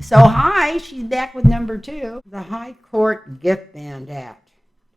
So, hi, she's back with number 2. The High Court Gift Band Act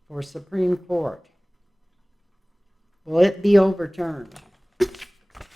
for Supreme Court. Will it be overturned?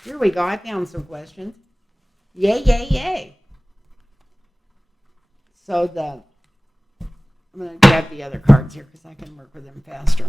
Here we go. I found some questions. Yay, yay, yay. So I'm going to grab the other cards here because I can work with them faster.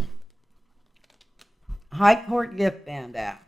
High Court Gift Band Act.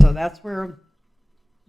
So that's where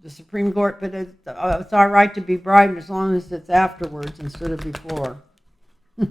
the Supreme Court, but it's all right to be bribed as long as it's afterwards instead of before. As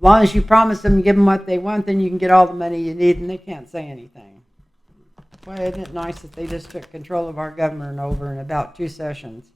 long as you promise them, give them what they want, then you can get all the money you need, and they can't say anything. Boy, isn't it nice that they just took control of our government over in about 2 sessions?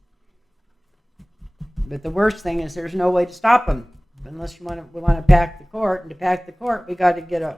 But the worst thing is there's no way to stop them unless we want to pack the court. And to pack the court, we got to get a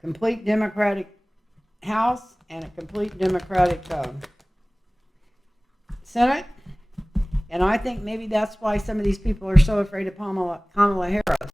complete Democratic House and a complete Democratic Senate. And I think maybe that's why some of these people are so afraid of Kamala Harris.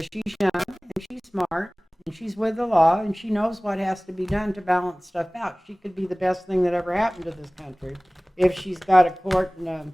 She's young and she's smart and she's with the law and she knows what has to be done to balance stuff out. She could be the best thing that ever happened to this country if she's got a court and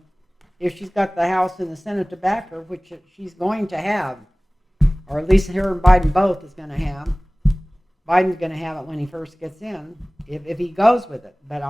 if she's got the House and the Senate to back her, which she's going to have, or at least her and Biden both is going to have. Biden's going to have it when he first gets in, if he goes with it. But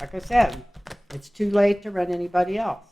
like I said, it's too late to run anybody else.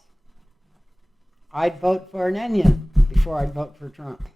I'd vote for an onion before I'd vote for Trump.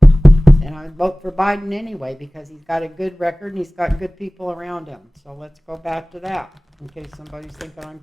And I'd vote for Biden anyway because he's got a good record and he's got good people around him. So let's go back to that in case somebody's thinking I'm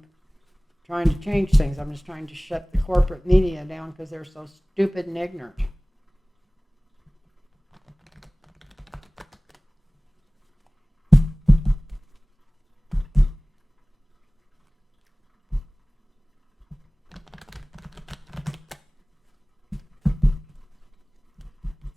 trying to change things. I'm just trying to shut the corporate media down because they're so stupid and ignorant.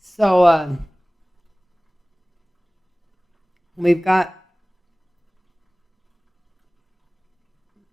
So we've got,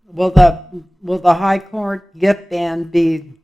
will the High Court gift ban be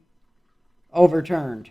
overturned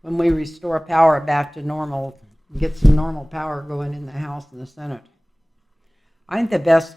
when we restore power back to normal, get some normal power going in the House and the Senate? I think the best,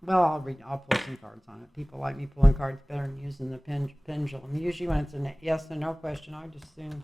well, I'll pull some cards on it. People like me pulling cards better than using the pendulum. Usually when it's a yes or no question, I just soon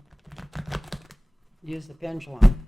use the pendulum.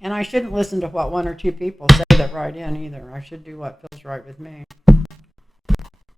And I shouldn't listen to what 1 or 2 people say that write in either. I should do what feels right with me.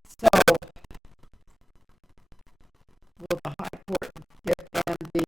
So, will the High Court gift ban be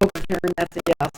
overturned? That's a yes.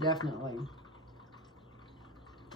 Definitely.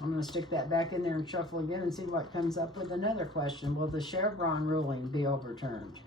I'm going to stick that back in there and shuffle again and see what comes up with another question. Will the Chevron ruling be overturned?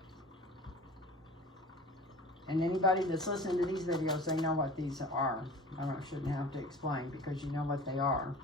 And anybody that's listening to these videos, they know what these are. I shouldn't have to explain because you know what they are.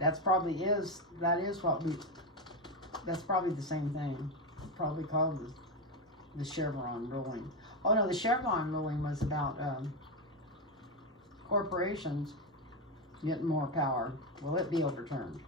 That's probably the same thing. It's probably called the Chevron ruling. Oh no, the Chevron ruling was about corporations getting more power. Will it be overturned?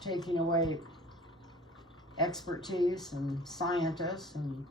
Taking away expertise and scientists and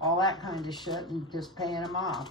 all that kind of shit and just paying them off.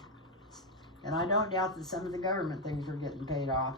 And I don't doubt that some of the government things are getting paid off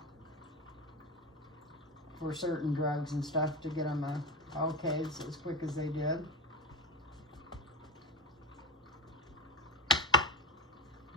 for certain drugs and stuff to get them okay as quick as they did.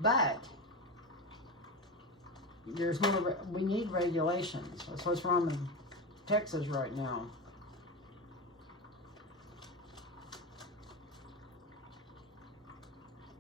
But there's more. We need regulations. That's what's wrong with Texas right now.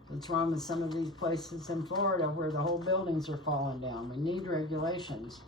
What's wrong with some of these places in Florida where the whole buildings are falling down? We need regulations.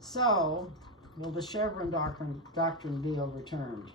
So, will the Chevron doctrine be overturned?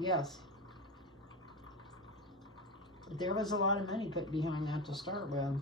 Yes. But there was a lot of money put behind that to start with.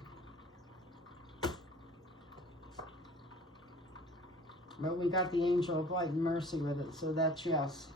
But we got the angel of light and mercy with it, so that's yes.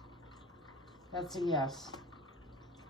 That's a yes.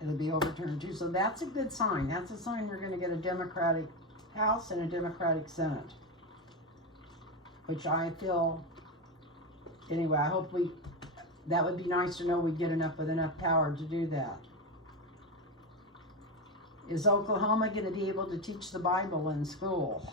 It'll be overturned too. So that's a good sign. That's a sign we're going to get a Democratic House and a Democratic Senate. Which I feel, anyway, I hope that would be nice to know we'd get with enough power to do that. Is Oklahoma going to be able to teach the Bible in school?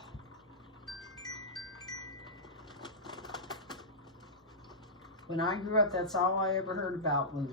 When I grew up, that's all I ever heard about was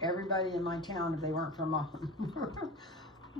everybody in my town, if they weren't from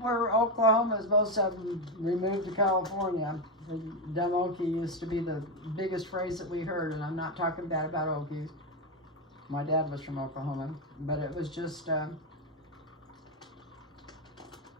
where Oklahoma is, most of them removed to California. The dumb Okie used to be the biggest phrase that we heard, and I'm not talking bad about Okies. My dad was from Oklahoma, but it was just,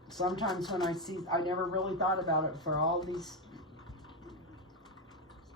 sometimes when I never really thought about it for all these,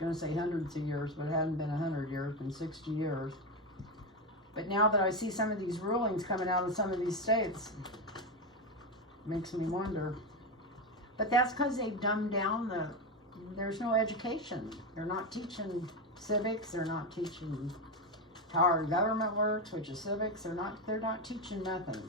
I was going to say hundreds of years, but it hadn't been 100 years, it's been 60 years. But now that I see some of these rulings coming out of some of these states, it makes me wonder. But that's because they've dumbed down there's no education. They're not teaching civics, they're not teaching how our government works, which is civics. They're not teaching nothing.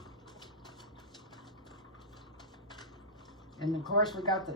And of course we got the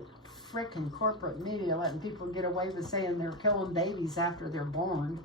frickin' corporate media letting people get away with saying they're killing babies after they're born.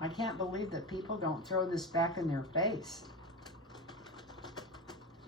I can't believe that people don't throw this back in their face.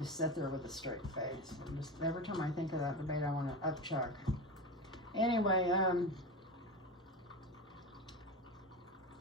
Just sit there with a straight face. Just every time I think of that debate, I want to upchuck. Anyway,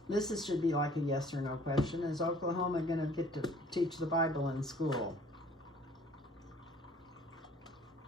this should be like a yes or no question. Is Oklahoma going to get to teach the Bible in school?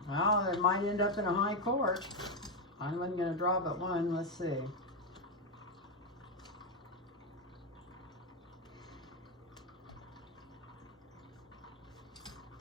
Well, it might end up in a high court. I wasn't going to draw but one. Let's see.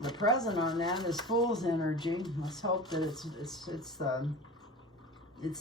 The present on that is fool's energy. Let's hope that it's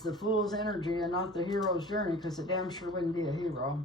the fool's energy and not the hero's journey, because it damn sure wouldn't be a hero.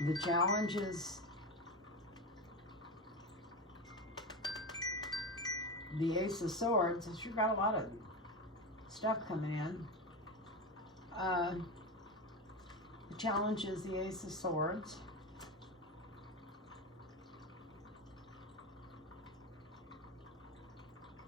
The challenge is the Ace of Swords. It's sure got a lot of stuff coming in. The challenge is the Ace of Swords.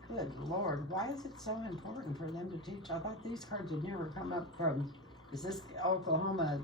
Good Lord, why is it so important for them to teach? I thought these cards would never come up from, is this Oklahoma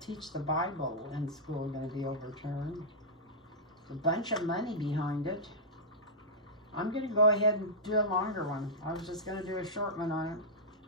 teach the Bible in school going to be overturned? A bunch of money behind it. I'm going to go ahead and do a longer one. I was just going to do a short one on it.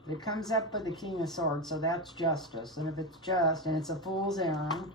It comes up with the King of Swords, so that's justice. And if it's just, and it's a fool's errand,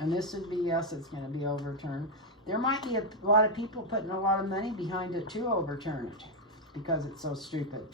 and this would be yes, it's going to be overturned. There might be a lot of people putting a lot of money behind it to overturn it, because it's so stupid.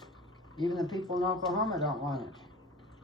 Even the people in Oklahoma don't want it.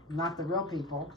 Not the real people.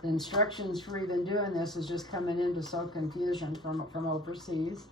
The instructions for even doing this is just coming in to sow confusion from overseas.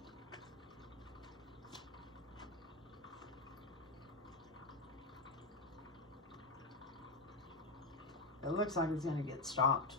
It looks like it's going to get stopped.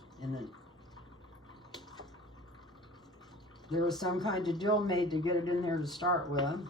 There was some kind of deal made to get it in there to start with.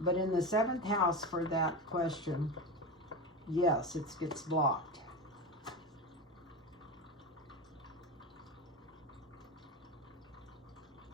But in the 7th house for that question, yes, it gets blocked.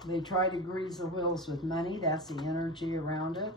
They try to grease the wheels with money. That's the energy around it.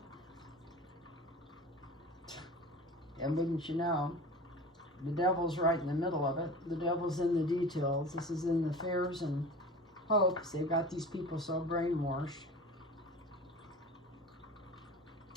And wouldn't you know, the devil's right in the middle of it. The devil's in the details. This is in the fears and hopes. They've got these people so brainwashed.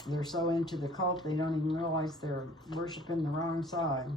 They're so into the cult, they don't even realize they're worshiping the wrong side.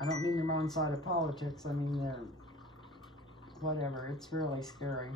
I don't mean the wrong side of politics. I mean they're whatever. It's really scary.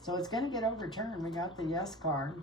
So it's going to get overturned. We got the yes card.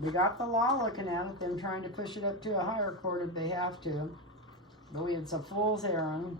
We got the law looking at it, them trying to push it up to a higher court if they have to. But it's a fool's errand,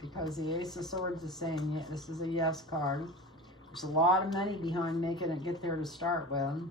because the Ace of Swords is saying, yeah, this is a yes card. There's a lot of money behind making it get there to start with.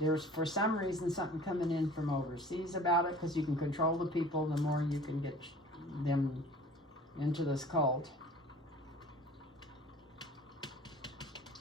There's, for some reason, something coming in from overseas about it, because you can control the people, the more you can get them into this cult.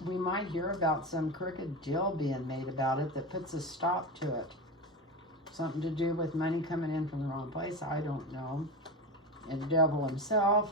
We might hear about some crooked deal being made about it that puts a stop to it. Something to do with money coming in from the wrong place, I don't know. And the devil himself.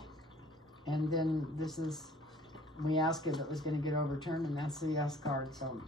And then this is, we asked if it was going to get overturned, and that's the yes card. So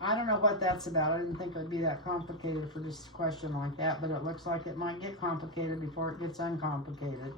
I don't know what that's about. I didn't think it would be that complicated for just a question like that, but it looks like it might get complicated before it gets uncomplicated.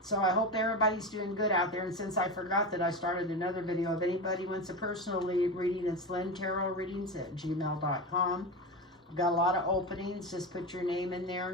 So I hope everybody's doing good out there. And since I forgot that I started another video, if anybody wants a personal reading, it's LynnTarotReadings@gmail.com. I've got a lot of openings. Just put your name in there,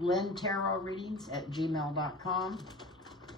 LynnTarotReadings@gmail.com.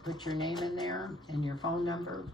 Put your name in there and your phone number.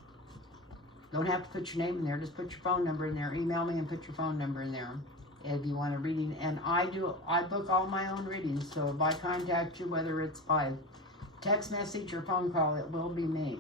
Don't have to put your name in there. Just put your phone number in there. Email me and put your phone number in there if you want a reading. And I book all my own readings. So if I contact you, whether it's by text message or phone call, it will be me.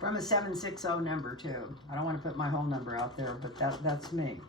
From a 760 number too. I don't want to put my whole number out there, but that's me.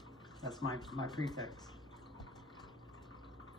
That's my prefix.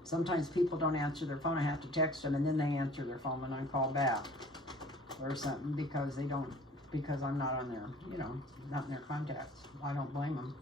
Sometimes people don't answer their phone. I have to text them, and then they answer their phone when I call back or something, because they don't, because I'm not on their, you know, not in their contacts. I don't blame them.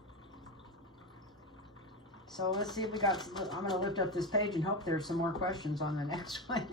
So let's see if we got, I'm going to lift up this page and hope there's some more questions on the next one.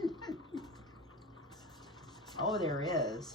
Oh, there is.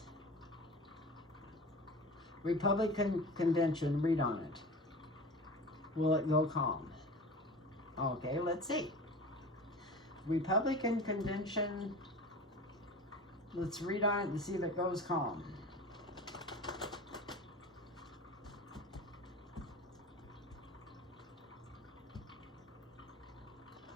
Republican Convention, read on it. Will it go calm? Okay, let's see. Republican Convention, let's read on it and see if it goes calm.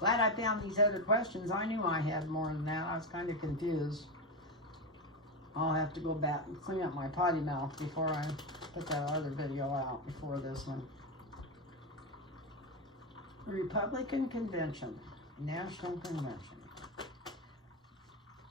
Glad I found these other questions. I knew I had more than that. I was kind of confused. I'll have to go back and clean up my potty mouth before I put that other video out before this one. Republican Convention, National Convention.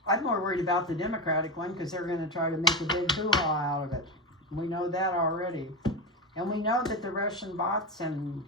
I'm more worried about the Democratic one, because they're going to try to make a big hoo-ha out of it. We know that already. And we know that the Russian bots and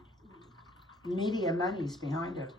media money's behind it.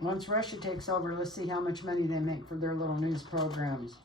Once Russia takes over, let's see how much money they make for their little news programs.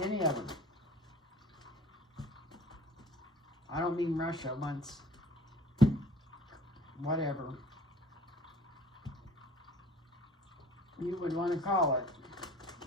Any of them. I don't mean Russia, once. Whatever you would want to call it.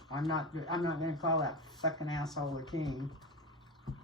I'm not going to call that fucking asshole the king.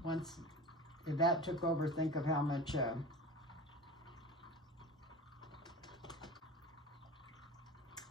Once, if that took over, think of how much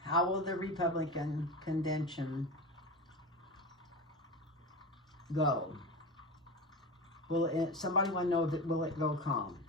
how will the Republican Convention go? Will it, somebody want to know, that will it go calm?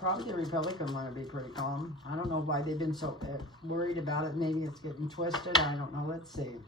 Probably the Republican one would be pretty calm. I don't know why they've been so worried about it. Maybe it's getting twisted. I don't know. Let's see.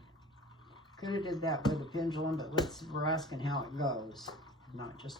Could have did that with a pendulum, but we're asking how it goes. Not just...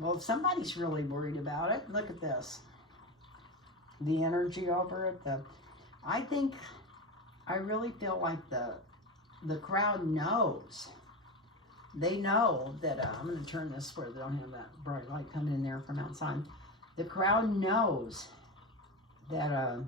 Well, if somebody's really worried about it, look at this. The energy over it. I really feel like the crowd knows. They know that, I'm going to turn this where they don't have that bright light coming in there from outside. The crowd knows that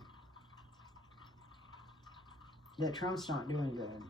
that Trump's not doing good.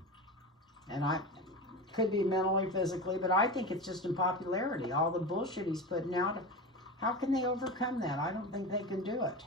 And could be mentally, physically, but I think it's just in popularity. All the bullshit he's putting out, how can they overcome that? I don't think they can do it.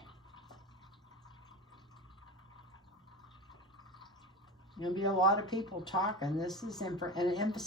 There'll be a lot of people talking. This is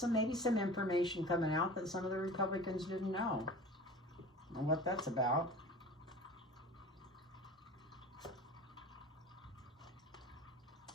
maybe some information coming out that some of the Republicans didn't know. I don't know what that's about.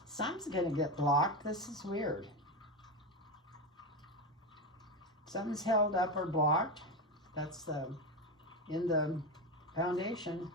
Some's going to get blocked. This is weird. Something's held up or blocked. That's in the foundation.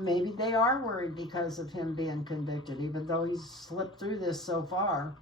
Maybe they are worried because of him being convicted, even though he's slipped through this so far.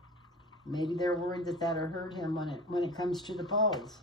Maybe they're worried that that'll hurt him when it comes to the polls.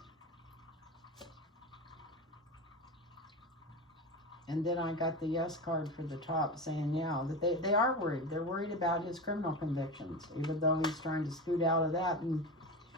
And then I got the yes card for the top saying, yeah, that they are worried. They're worried about his criminal convictions, even though he's trying to scoot out of that and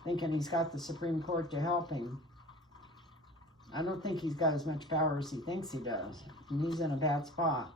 thinking he's got the Supreme Court to help him. I don't think he's got as much power as he thinks he does. And he's in a bad spot.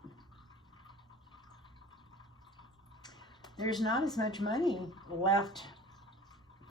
There's not as much money left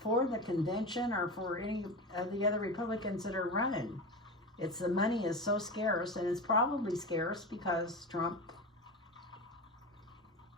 for the convention or for any of the other Republicans that are running. It's the money is so scarce, and it's probably scarce because Trump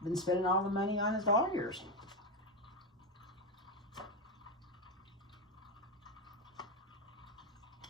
been spending all the money on his lawyers.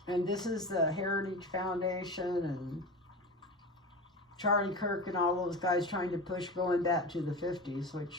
And this is the Heritage Foundation and Charlie Kirk and all those guys trying to push going back to the 50s, which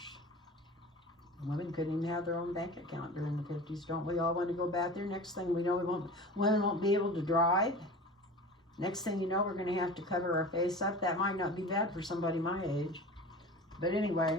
women couldn't even have their own bank account during the 50s. Don't we all want to go back there? Next thing we know, women won't be able to drive. Next thing you know, we're going to have to cover our face up. That might not be bad for somebody my age. But anyway,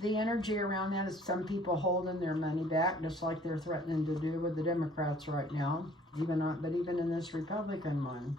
the energy around that is some people holding their money back, just like they're threatening to do with the Democrats right now. Even in this Republican one.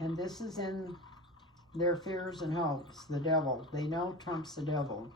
And this is in their fears and hopes, the devil. They know Trump's the devil.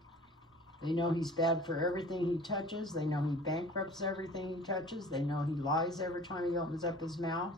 They know he's bad for everything he touches. They know he bankrupts everything he touches. They know he lies every time he opens up his mouth.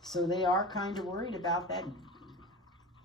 So they are kind of worried about that.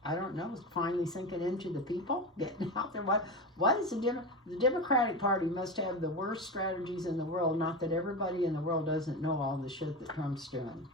I don't know, finally sinking into the people, getting out there. What is the Democratic Party must have the worst strategies in the world, not that everybody in the world doesn't know all the shit that Trump's doing.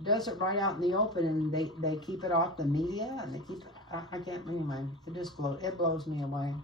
Does it right out in the open, and they keep it off the media, and they keep it, I can't, anyway, it blows me away.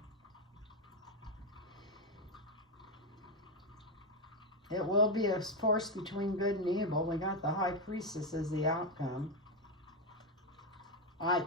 It will be a force between good and evil. We got the High Priestess as the outcome.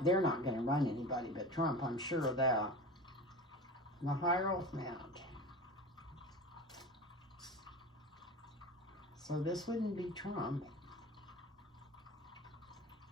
They're not going to run anybody but Trump, I'm sure of that. The Hierophant. So this wouldn't be Trump.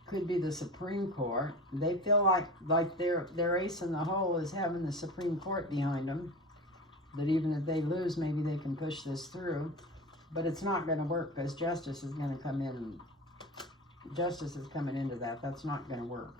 Could be the Supreme Court. They feel like their ace in the hole is having the Supreme Court behind them. That even if they lose, maybe they can push this through. But it's not going to work because justice is going to come in. Justice is coming into that. That's not going to work.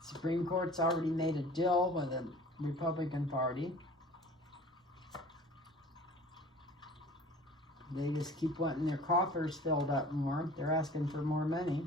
Supreme Court's already made a deal with the Republican Party. They just keep wanting their coffers filled up more. They're asking for more money.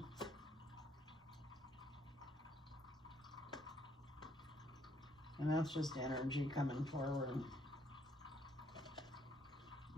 And that's just energy coming forward.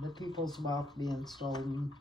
The people's wealth being stolen.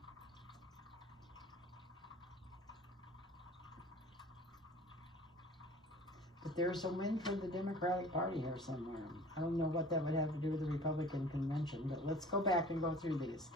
But there's a win for the Democratic Party here somewhere. I don't know what that would have to do with the Republican convention, but let's go back and go through these.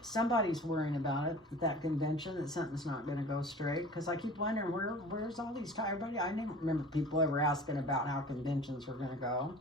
Somebody's worrying about it at that convention, that something's not going to go straight. Because I keep wondering, where's all these everybody? I never remember people ever asking about how conventions were going to go.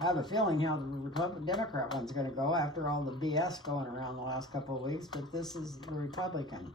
I have a feeling how the Democrat one's going to go after all the BS going around the last couple of weeks. But this is the Republican.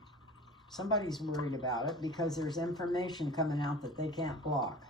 Somebody's worried about it because there's information coming out that they can't block.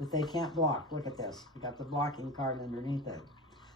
That they can't block. Look at this. We got the blocking card underneath it.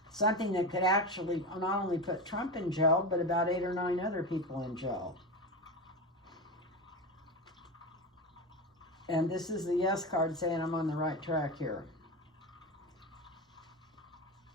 Something that could actually not only put Trump in jail, but about 8 or 9 other people in jail. And this is the yes card saying I'm on the right track here.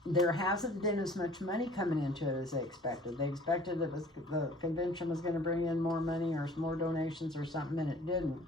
There hasn't been as much money coming into it as they expected. They expected that the convention was going to bring in more money or more donations or something, and it didn't.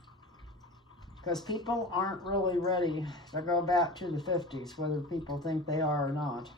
Because people aren't really ready to go back to the 50s, whether people think they are or not.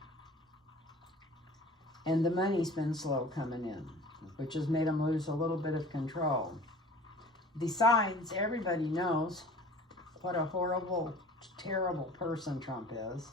And the money's been slow coming in, which has made them lose a little bit of control. Besides, everybody knows what a horrible, terrible person Trump is.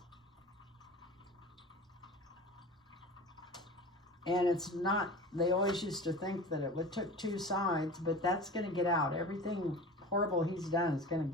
And it's not, they always used to think that it took 2 sides, but that's going to get out. Everything horrible he's done is going to,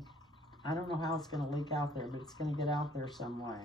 I don't know how it's going to leak out there, but it's going to get out there some way.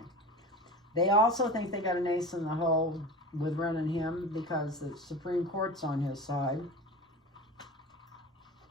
They also think they got an ace in the hole with running him because the Supreme Court's on his side.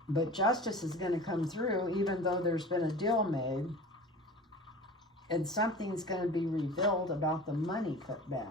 But justice is going to come through even though there's been a deal made. And something's going to be revealed about the money put back.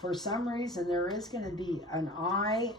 For some reason, there is going to be an eye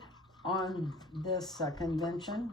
on this convention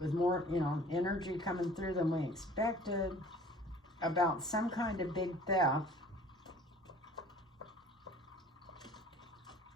with more, energy coming through than we expected about some kind of big theft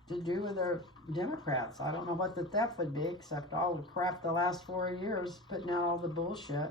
to do with the Democrats. I don't know what the theft would be, except all the crap the last 4 years, putting out all the bullshit.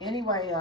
Anyway,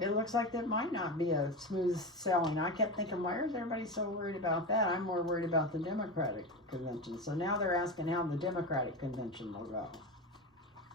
it looks like that might not be a smooth sailing. I kept thinking, why is everybody so worried about that? I'm more worried about the Democratic convention. So now they're asking how the Democratic convention will go.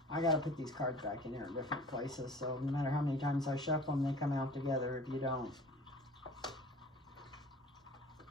I got to put these cards back in here in different places, so no matter how many times I shuffle them, they come out together. If you don't.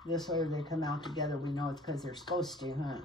This way, if they come out together, we know it's because they're supposed to, huh?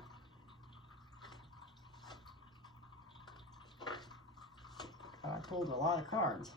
I pulled a lot of cards.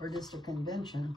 Or just a convention.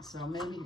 So maybe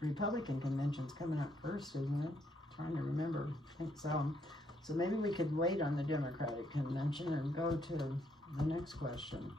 Republican convention's coming up first, isn't it? Trying to remember. I think so. So maybe we could wait on the Democratic convention and go to the next question.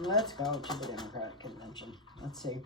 Let's go to the Democratic convention. Let's see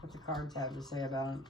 what the cards have to say about it.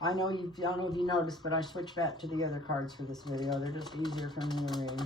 I don't know if you noticed, but I switched back to the other cards for this video. They're just easier for me to read.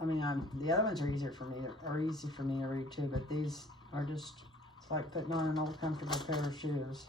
I mean, the other ones are easy for me to read too, but these are just, it's like putting on an old comfortable pair of shoes.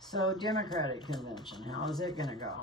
So, Democratic convention, how is it going to go?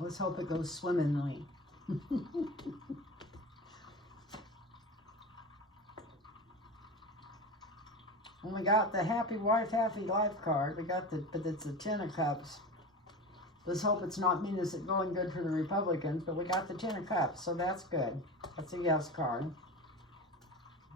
Let's hope it goes swimmingly. When we got the happy wife, happy life card, but it's a 10 of cups. Let's hope it's not mean as it going good for the Republicans, but we got the 10 of cups, so that's good. That's a yes card.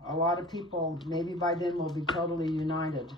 A lot of people, maybe by then, will be totally united.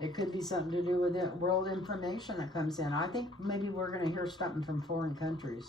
It could be something to do with the world information that comes in. I think maybe we're going to hear something from foreign countries.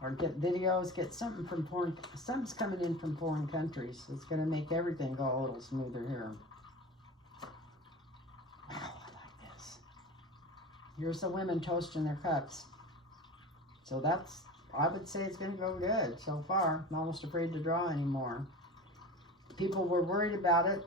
Or get videos, get something from something's coming in from foreign countries. It's going to make everything go a little smoother here. Wow, I like this. Here's the women toasting their cups. So that's, I would say it's going to go good so far. I'm almost afraid to draw anymore. People were worried about it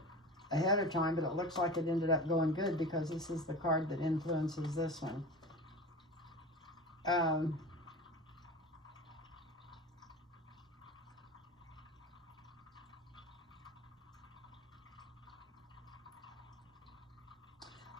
ahead of time, but it looks like it ended up going good because this is the card that influences this one.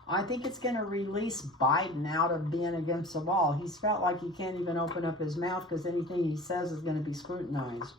I think it's going to release Biden out of being against the wall. He's felt like he can't even open up his mouth because anything he says is going to be scrutinized,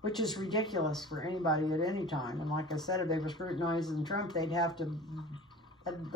which is ridiculous for anybody at any time. And like I said, if they were scrutinizing Trump, they'd have to,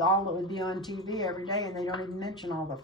all it would be on TV every day, and they don't even mention all the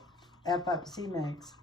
F-ups he makes.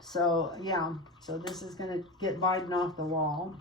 So, yeah, so this is going to get Biden off the wall.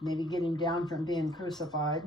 Maybe get him down from being crucified.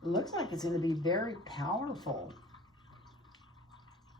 It looks like it's going to be very powerful.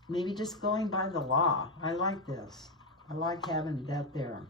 Maybe just going by the law. I like this. I like having that there.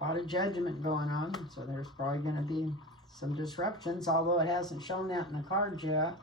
A lot of judgment going on, so there's probably going to be some disruptions, although it hasn't shown that in the cards yet.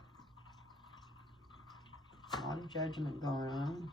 A lot of judgment going on.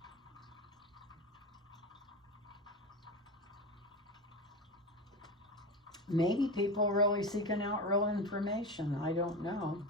Maybe people really seeking out real information. I don't know.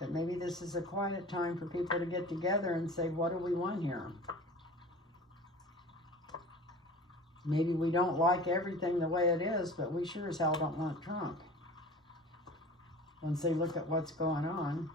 But maybe this is a quiet time for people to get together and say, what do we want here? Maybe we don't like everything the way it is, but we sure as hell don't want Trump. Once they look at what's going on.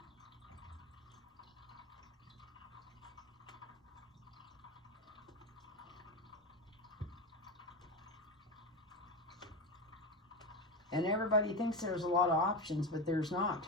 And everybody thinks there's a lot of options, but there's not.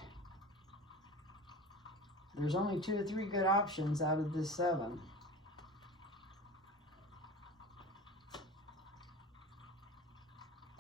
There's only 2 or 3 good options out of this 7.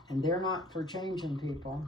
And they're not for changing people.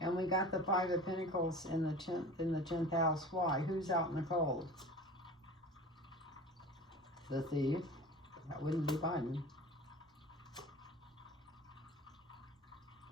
And we got the 5 of Pentacles in the 10th house. Why? Who's out in the cold? The Thief. That wouldn't be Biden.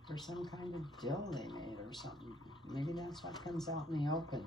There's some kind of deal they made or something. Maybe that's what comes out in the open.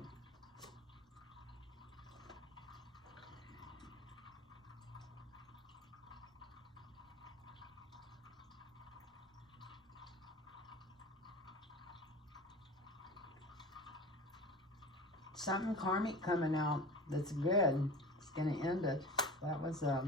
Something karmic coming out that's good. It's going to end it. That was the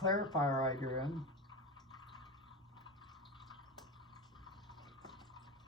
clarifier I drew.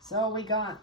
So we got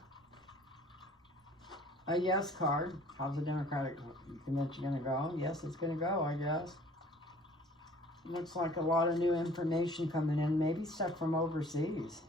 a yes card. How's the Democratic Convention going to go? Yes, it's going to go, I guess. Looks like a lot of new information coming in. Maybe stuff from overseas.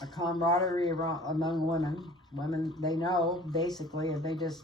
A camaraderie among women. Women, they know, basically, if they just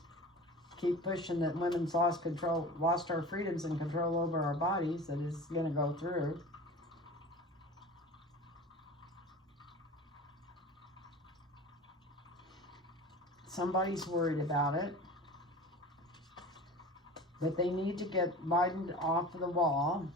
keep pushing that women's lost our freedoms and control over our bodies, that is going to go through. Somebody's worried about it. But they need to get Biden off of the wall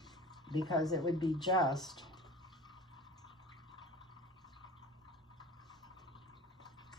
because it would be just.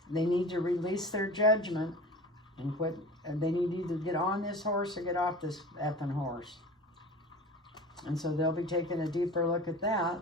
They need to release their judgment and quit. They need to either get on this horse or get off this effing horse. And so they'll be taking a deeper look at that.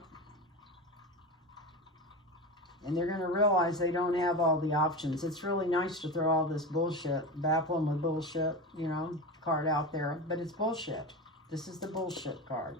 And they're going to realize they don't have all the options. It's really nice to throw all this bullshit, baffle them with bullshit, you know, card out there. But it's bullshit. This is the bullshit card.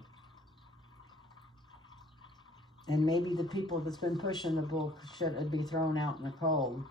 And maybe the people that's been pushing the bullshit would be thrown out in the cold.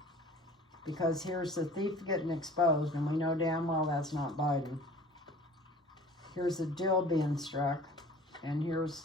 Because here's the thief getting exposed, and we know damn well that's not Biden. Here's the deal being struck, and here's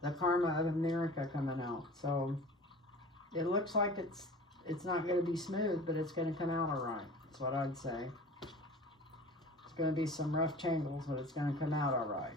the karma of America coming out. So it looks like it's not going to be smooth, but it's going to come out all right. That's what I'd say. It's going to be some rough tangles, but it's going to come out all right.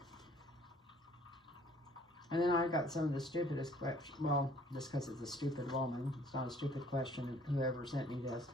And then I got some of the stupidest questions. Well, just because it's a stupid woman. It's not a stupid question, whoever sent me this.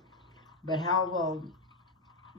But how will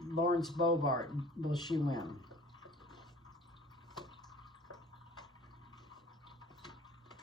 Lawrence Boebert, will she win?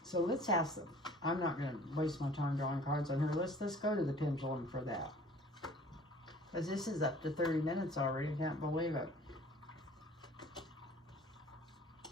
So let's ask them. I'm not going to waste my time drawing cards on her. Let's go to the pendulum for that. Because this is up to 30 minutes already. I can't believe it.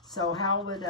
So how would...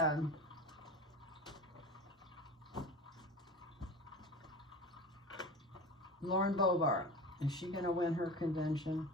Lauren Boebert, is she going to win her convention?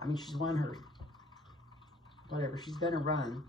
I mean, she's won her, whatever, she's going to run.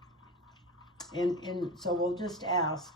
And so we'll just ask,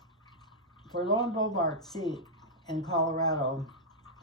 for Lauren Boebert's seat in Colorado,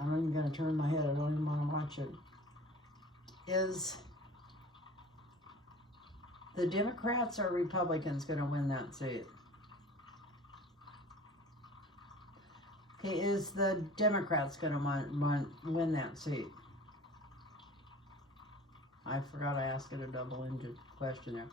I'm not even going to turn my head, I don't even want to watch it, is the Democrats or Republicans going to win that seat? Okay, is the Democrats going to win that seat? I forgot I asked it a double-ended question there.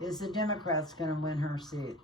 Is the Democrats going to win her seat?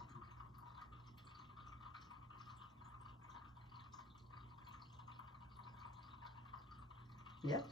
Yes.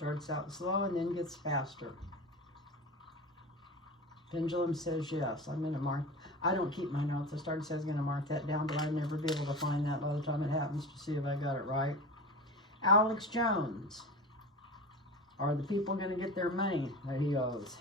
Starts out slow and then gets faster. Pendulum says yes. I'm going to mark. I don't keep my notes. I started says going to mark that down, but I'd never be able to find that by the time it happens to see if I got it right. Alex Jones. Are the people going to get their money that he owes?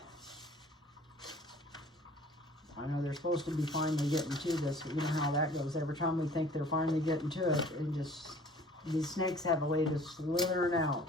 I know they're supposed to be finally getting to this, but you know how that goes. Every time we think they're finally getting to it, these snakes have a way to slithering out.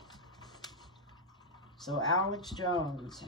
So Alex Jones.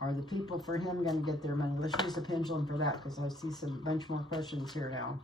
Are the people for him going to get their money? Let's use the pendulum for that because I see some bunch more questions here now.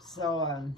So,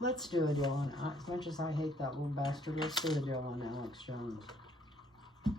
let's do a deal on, as much as I hate that little bastard, let's do a deal on Alex Jones.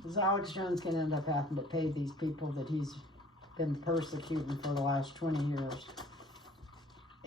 Because Alex Jones can end up having to pay these people that he's been persecuting for the last 20 years.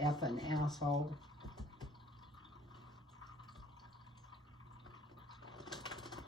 Effing asshole.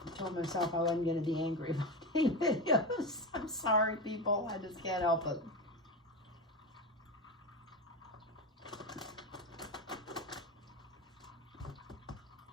I told myself I wasn't going to be angry about any videos. I'm sorry, people. I just can't help it.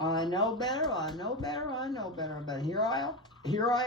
I know better, I know better, I know better, but here I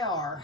are.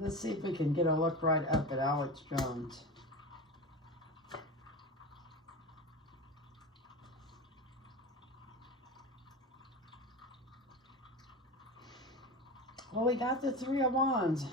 Let's see if we can get a look right up at Alex Jones. Well, we got the Three of Wands.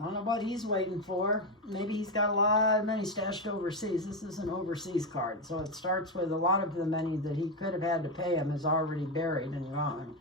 I don't know what he's waiting for. Maybe he's got a lot of money stashed overseas. This is an overseas card. So it starts with a lot of the money that he could have had to pay him is already buried and gone.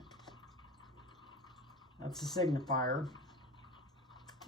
That's a signifier.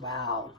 Wow.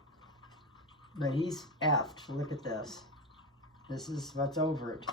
But he's effed. Look at this. This is what's over it.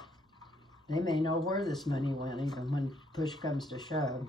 They may know where this money went even when push comes to shove.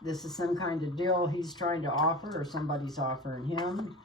This is some kind of deal he's trying to offer or somebody's offering him,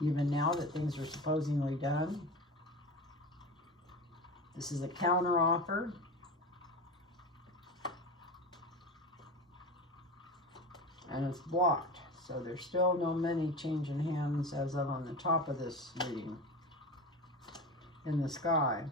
even now that things are supposedly done. This is a counter offer. And it's blocked. So there's still no money changing hands as of on the top of this reading in the sky.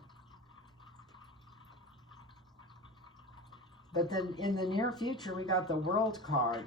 But then in the near future, we got the World card.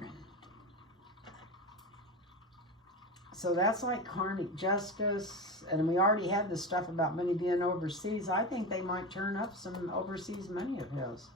So that's like karmic justice. And we already had this stuff about money being overseas. I think they might turn up some overseas money of his.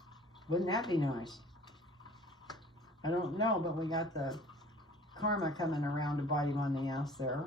Wouldn't that be nice? I don't know, but we got the karma coming around to bite him on the ass there.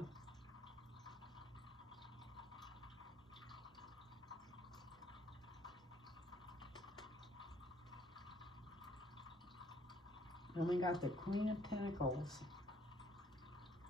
And we got the Queen of Pentacles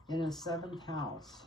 in his 7th house.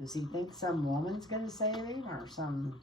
Does he think some woman's going to save him or some...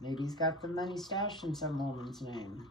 Maybe he's got the money stashed in some woman's name.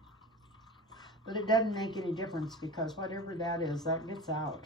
But it doesn't make any difference because whatever that is, that gets out.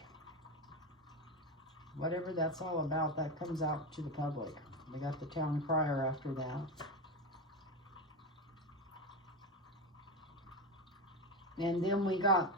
Whatever that's all about, that comes out to the public. We got the town crier after that. And then we got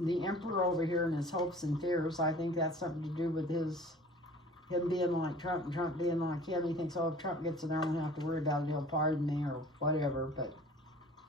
the Emperor over here and his hopes and fears. I think that's something to do with him being like Trump and Trump being like him. He thinks, oh, if Trump gets in there, I don't have to worry about it. He'll pardon me or whatever. But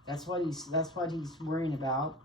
that's what he's worrying about.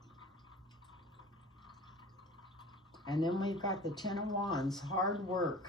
And then we've got the Ten of Wands, hard work.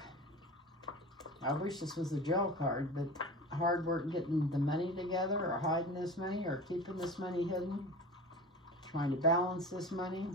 I wish this was a jail card, but hard work getting the money together or hiding this money or keeping this money hidden. Trying to balance this money.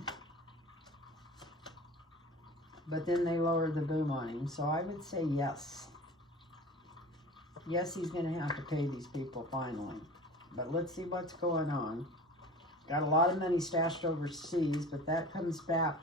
But then they lowered the boom on him. So I would say yes. Yes, he's going to have to pay these people finally. But let's see what's going on. Got a lot of money stashed overseas, but that comes back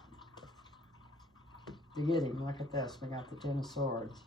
to get him. Look at this. We got the Ten of Swords.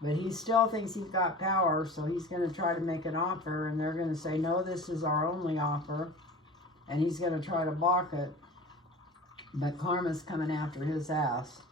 But he still thinks he's got power, so he's going to try to make an offer, and they're going to say, no, this is our only offer, and he's going to try to block it. But karma's coming after his ass.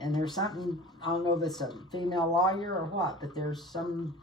And there's something, I don't know if it's a female lawyer or what, but there's some,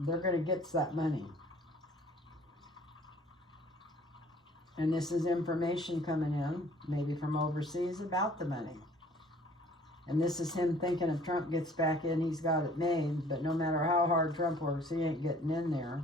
they're going to get that money. And this is information coming in, maybe from overseas, about the money. And this is him thinking if Trump gets back in, he's got it made. But no matter how hard Trump works, he ain't getting in there.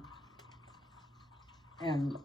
And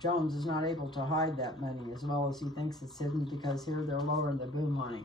Jones is not able to hide that money as well as he thinks it's hidden, because here they're lowering the boom money.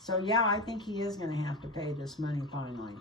So yeah, I think he is going to have to pay this money finally.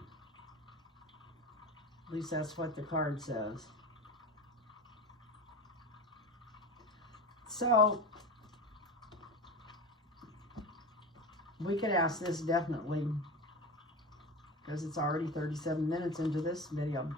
At least that's what the card says. So we could ask this definitely, because it's already 37 minutes into this video.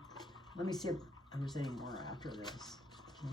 Let me see if there's any more after this.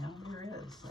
Yeah, there is. So,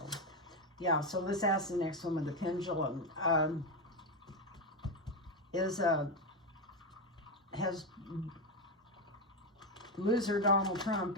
yeah, so let's ask the next one with the pendulum. Has loser Donald Trump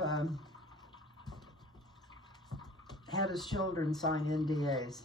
had his children sign NDAs?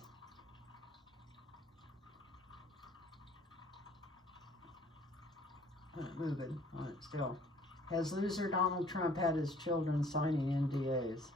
Moving on it still. Has loser Donald Trump had his children signing NDAs?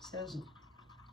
Says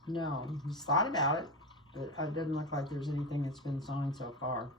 no. He's thought about it, but it doesn't look like there's anything that's been signed so far.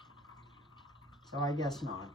So I guess not.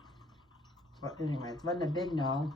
But anyway, it wasn't a big no.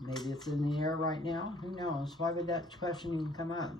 Maybe it's in the air right now. Who knows? Why would that question even come up?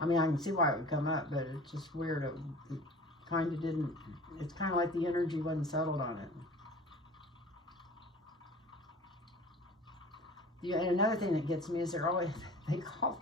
I mean, I can see why it would come up, but it's just weird. It kind of didn't. It's kind of like the energy wasn't settled on it. Yeah, and another thing that gets me is they're always they call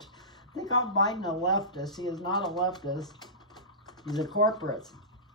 Biden a leftist. He is not a leftist. He's a corporate,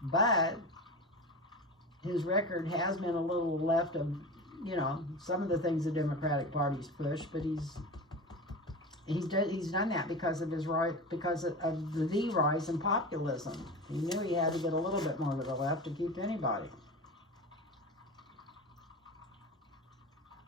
but his record has been a little left of, you know, some of the things the Democratic Party's pushed. But he's done that because of his the rise in populism. He knew he had to get a little bit more to the left to keep anybody.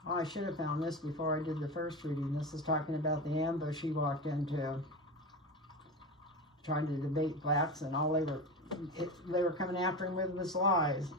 Oh, I should have found this before I did the first reading. This is talking about the ambush he walked into, trying to debate blacks, and all they were coming after him with his lies.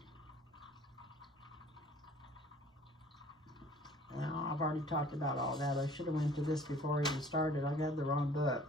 Now, I've already talked about all that. I should have went to this before I even started. I got the wrong book.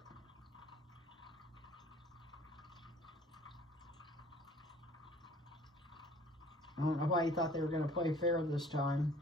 I don't know why he thought they were going to play fair this time.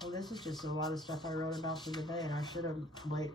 Well, this is just a lot of stuff I wrote about the debate. I should have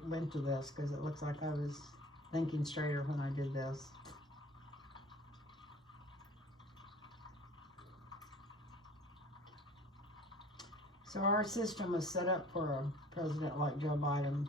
went to this because it looks like I was thinking straighter when I did this. So our system was set up for a president like Joe Biden.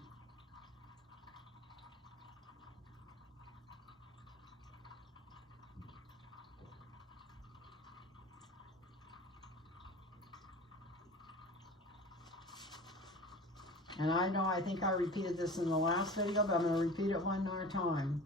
And I know, I think I repeated this in the last video, but I'm going to repeat it one more time.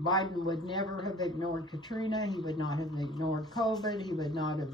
Biden would never have ignored Katrina. He would not have ignored COVID. He would not have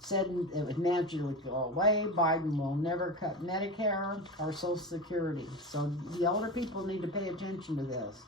said it would magically go away. Biden will never cut Medicare or Social Security. So the older people need to pay attention to this.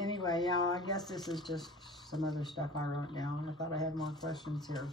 Anyway, yeah, I guess this is just some other stuff I wrote down. I thought I had more questions here.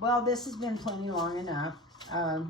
Well, this has been plenty long enough. I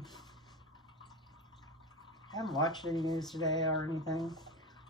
haven't watched any news today or anything.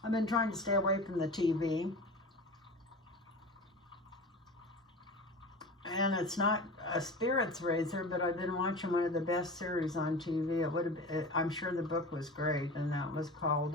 I've been trying to stay away from the TV. And it's not a spirits raiser, but I've been watching one of the best series on TV. It would have been, I'm sure the book was great, and that was called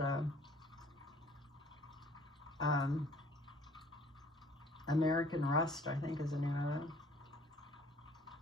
American Rust, I think is the name of it.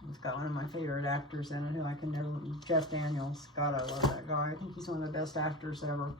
It's got one of my favorite actors in it, who I can never, Jeff Daniels. God, I love that guy. I think he's one of the best actors ever.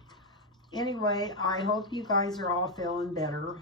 Anyway, I hope you guys are all feeling better.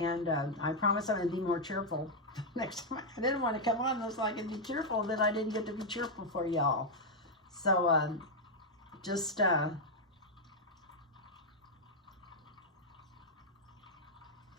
And I promise I'm going to be more cheerful next time. I didn't want to come on this like and be cheerful, then I didn't get to be cheerful for y'all. So just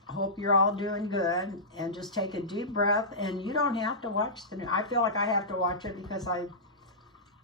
hope you're all doing good, and just take a deep breath. And you don't have to watch the news. I feel like I have to watch it because I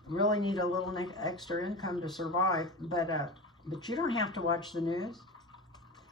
really need a little extra income to survive. But you don't have to watch the news.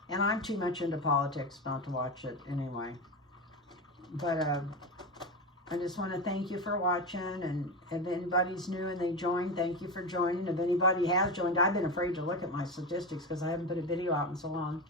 And I'm too much into politics not to watch it anyway. But I just want to thank you for watching. And if anybody's new and they joined, thank you for joining. If anybody has joined, I've been afraid to look at my statistics because I haven't put a video out in so long.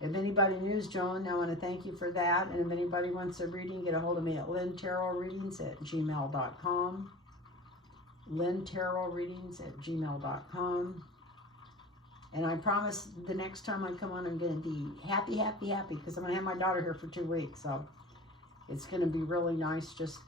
If anybody new's joined, I want to thank you for that. And if anybody wants a reading, get a hold of me at lintarotreadings@gmail.com. lintarotreadings@gmail.com. And I promise the next time I come on, I'm going to be happy, happy, happy, because I'm going to have my daughter here for 2 weeks. So it's going to be really nice just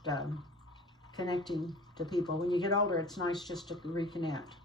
connecting to people. When you get older, it's nice just to reconnect.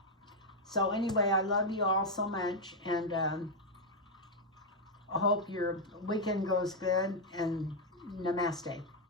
So anyway, I love you all so much, and I hope your weekend goes good, and namaste.